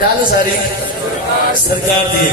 ڈال ساری سرکار دیے.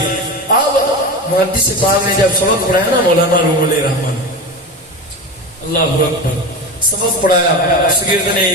اب محدث پاک نے جب سبق پڑھایا نا مولانا روم علیہ رحمان, اللہ اکبر, سبق پڑھایا, شاگرد نے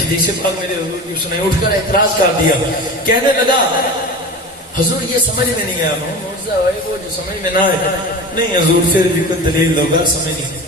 حدیث پاک میرے حضور کی سنائی, اٹھ کر اعتراض کر دیا, کہنے لگا حضور یہ سمجھ میں نہیں آیا. معجزہ ہے وہ جو سمجھ میں نہ آئے. نہیں حضور پھر بھی کوئی دلیل ہوگا, سمجھ نہیں.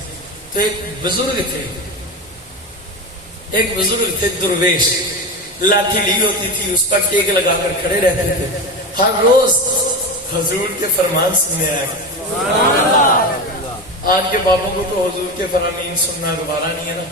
تو ایک بزرگ تھے درویش, لاٹھی لی ہوتی تھی, اس پر ٹیک لگا کر کھڑے رہتے تھے, ہر روز حضور کے فرمان سننے آئے. آج کے بابوں کو تو حضور کے فرامین سننا گوارا نہیں ہے نا.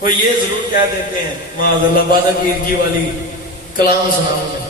وہ یہ ضرور کہہ دیتے ہیں معاذ اللہ بادہ کی عرگی والی کلام سناؤں میں,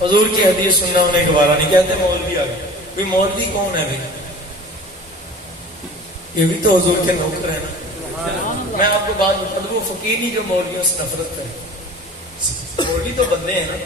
حضور کی حدیث سننا انہیں گوارا نہیں. کہتے مولوی آ گئے. کوئی مولوی کون ہے بھائی؟ یہ بھی تو حضور کے نوکر ہے نا. میں آپ کو بات بتا دوں, وہ فقیر نہیں جو مولویوں سے نفرت کرے. مولوی تو بندے ہیں نا,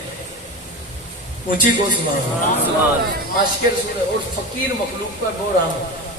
اونچی کو سبحان عاشق رسول ہے, اور فقیر مخلوق پر بہت رحم.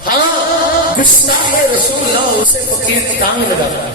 ہاں گستاخ رسول اللہ اسے فقیر کی ٹانگ لگاتا ہے,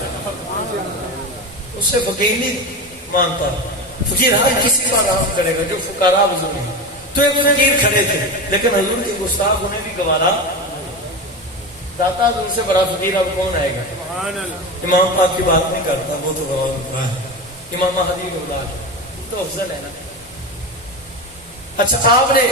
اسے فقیر نہیں مانتا. فقیر ہر کسی پر رحم کرے گا جو فقراء بزرگ ہیں. تو ایک فقیر کھڑے تھے, لیکن حضور کے گستاخ انہیں بھی گوارا. داتا حضور سے بڑا فقیر اب کون آئے گا؟ امام پاک کی بات نہیں کرتا, وہ تو گوارا ہے. امام مہدی اولاد تو افضل ہے نا. اچھا آپ نے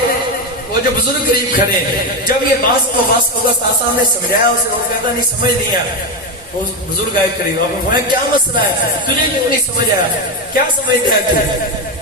وہ جو بزرگ قریب کھڑے ہیں, جب یہ بات ہوگا صاحب نے سمجھایا اسے, وہ کہتا نہیں سمجھ نہیں آیا. وہ بزرگ آئے قریب, آپ نے کیا مسئلہ ہے, تجھے کیوں نہیں سمجھ آیا, کیا سمجھتا ہے؟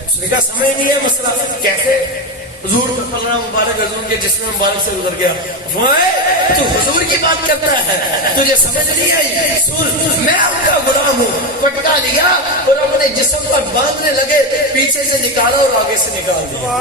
اس نے کہا سمجھ نہیں ہے مسئلہ. کیسے؟ حضور کا کلمہ مبارک حضور کے جسم مبارک سے گزر گیا. تو حضور کی بات کرتا ہے, تجھے سمجھ نہیں آئی؟ سن, میں آپ کا غلام ہوں. پٹکا لیا اور اپنے جسم پر باندھنے لگے, پیچھے سے نکالا اور آگے سے نکال دیا.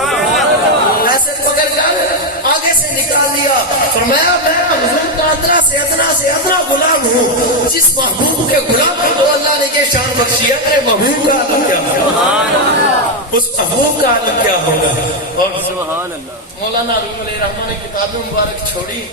ایسے پکڑ کر آگے سے نکال دیا. فرمایا میں حضور کا ادنا سے ادنا غلام ہوں. جس محبوب کے غلام کو اللہ نے یہ شان بخشی ہے, میرے محبوب کا عالم کیا ہوگا, اس محبوب کا عالم کیا ہوگا. اور سبحان اللہ, مولانا روم علیہ رحمان نے کتاب مبارک چھوڑی,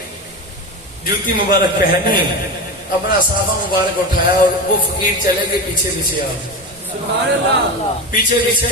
جوتی مبارک پہنی, اپنا صحابہ مبارک اٹھایا, اور وہ فقیر چلے گئے پیچھے پیچھے. آپ سبحان اللہ, پیچھے پیچھے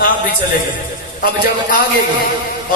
آپ بھی چلے گئے. اب جب آگے گئے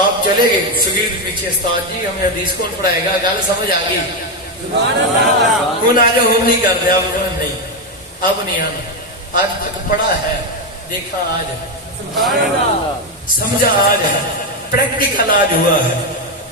آپ چلے گئے, شاگرد پیچھے, استاد جی ہمیں حدیث کون پڑھائے گا, گل سمجھ آ گئی. سبحان اللہ, کون آج ہم نہیں کرتے. اب نہیں, اب نہیں آنا, آج تک پڑھا ہے, دیکھا آج ہے, سمجھا آج ہے, پریکٹیکل آج ہوا ہے.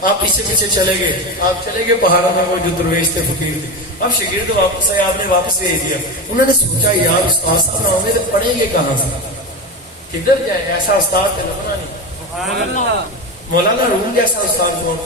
آپ پیچھے پیچھے چلے گئے, آپ چلے گئے پہاڑوں میں. وہ جو درویش تھے فقیر تھے, اب شاگرد واپس آئے, آپ نے واپس بھیج دیا. انہوں نے سوچا یار استاد صاحب نہ ہوں گے تو پڑھیں گے کہاں سے, کدھر جائے, ایسا استاد تو لبنا نہیں. مولانا روم جیسا استاد کون,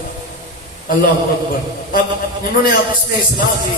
اللہ اکبر. اب انہوں نے آپس میں اصلاح کی,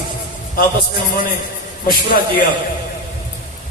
آپس میں انہوں نے مشورہ کیا,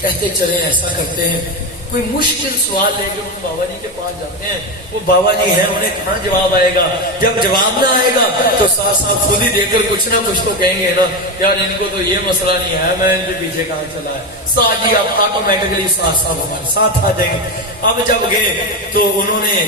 کہتے چلے ایسا کرتے ہیں, کوئی مشکل سوال لے کے بابا جی کے پاس جاتے ہیں. وہ بابا جی ہیں, انہیں کہاں جواب آئے گا. جب جواب نہ آئے گا تو ساتھ ساتھ خود ہی دیکھ کر کچھ نہ کچھ تو کہیں گے نا, یار ان کو تو یہ مسئلہ نہیں ہے, میں ان کے پیچھے کہاں چلا ہے. ساتھ جی آپ آٹومیٹکلی ساتھ صاحب ہمارے ساتھ آ جائیں گے. اب جب گئے تو انہوں نے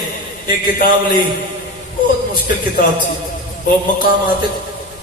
ایک کتاب لی, بہت مشکل کتاب تھی, وہ مقامات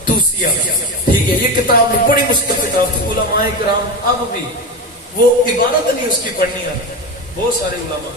توسیہ, ٹھیک ہے, یہ کتاب لی, بڑی مشکل کتاب تھی. علماء کرام اب بھی وہ عبارت نہیں اس کی پڑھنی آتی. بہت سارے علماء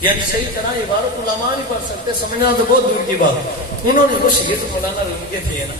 یعنی صحیح طرح عبارت علماء نہیں پڑھ سکتے, سمجھنا تو بہت دور کی بات. انہوں نے وہ شاگرد مولانا روم کے تھے نا,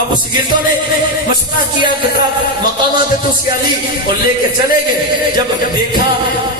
اب اس شاگردوں نے مشورہ کیا, کتاب مقامات توسیہ لی اور لے کے چلے گئے. جب دیکھا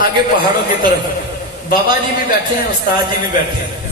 آگے پہاڑوں کی طرف, بابا جی بھی بیٹھے ہیں, استاد جی بھی بیٹھے ہیں.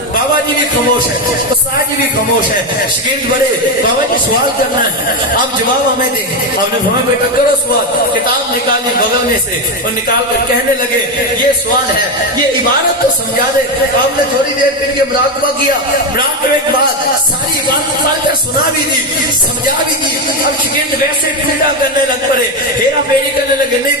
بابا جی بھی خاموش ہے, استاد جی بھی خاموش ہے. شاگرد بڑے, بابا جی سوال کرنا ہے, آپ جواب ہمیں دیں. آپ نے فرمایا بیٹا کرو سوال. کتاب نکالی بغل میں سے اور نکال کر کہنے لگے یہ سوال ہے, یہ عبارت تو سمجھا دے. آپ نے تھوڑی دیر پھر کے مراقبہ کیا, مراقبے کے بعد ساری عبارت پڑھ کر سنا بھی دی, سمجھا بھی دی. اب شاگرد ویسے ٹھنڈا کرنے لگ پڑے, ہیرا پھیری کرنے لگے. نہیں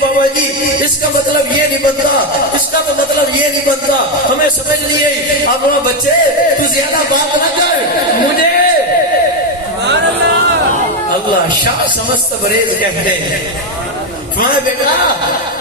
بابا جی اس کا مطلب یہ نہیں بنتا, اس کا تو مطلب یہ نہیں بنتا, ہمیں سمجھ نہیں آئی. اب وہ بچے تو زیادہ بات نہ کر, مجھے اللہ شاہ سمجھ بریز کہتے ہیں. تمہارے بیٹا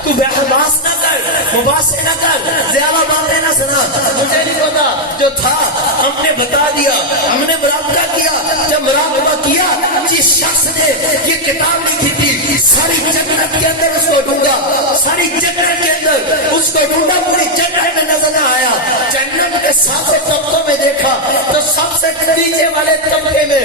تو بحث نہ کر, مباحثے نہ کر, زیادہ باتیں نہ کیا سنا؟ مجھے نہیں پتا، جو تھا ہم نے بتا دیا، ہم نے مراقبہ کیا۔ جب مراقبہ کیا، جس شخص نے یہ کتاب لکھی تھی ساری جنت کے اندر اس کو ڈھونڈا، ساری جنت کے اندر اس کو ڈھونڈا، پوری جنت میں نظر نہ آیا۔ جنت کے ساتوں طبقوں میں دیکھا تو سب سے نیچے والے طبقے میں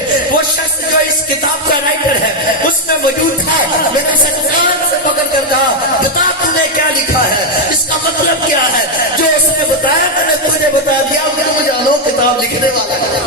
وہ شخص جو اس کتاب کا رائٹر ہے اس میں موجود تھا۔ میں نے سرکار سے پکڑ کر کہا بتا تو نے کیا لکھا ہے، اس کا مطلب کیا ہے؟ جو اس نے بتایا میں نے تجھے بتا دیا، پھر مجھے جانو کتاب لکھنے والا ہے۔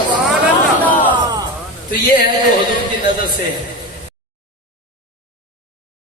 تو یہ ہے جو حضور کی نظر سے